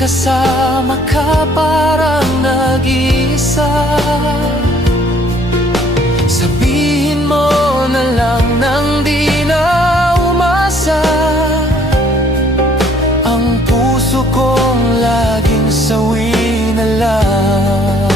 kasama ka parang nag-iisa. Sabihin mo na lang nang di na umasa. Ang puso kong laging sawi na lang.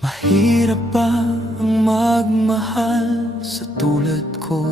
Mahirap ba ang magmahal sa tulad ko,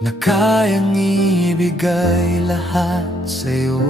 na kayang ibigay lahat sa'yo?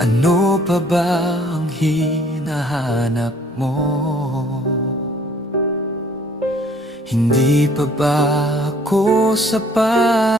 Ano pa ba ang hinahanap mo? Hindi pa ba ako sapat?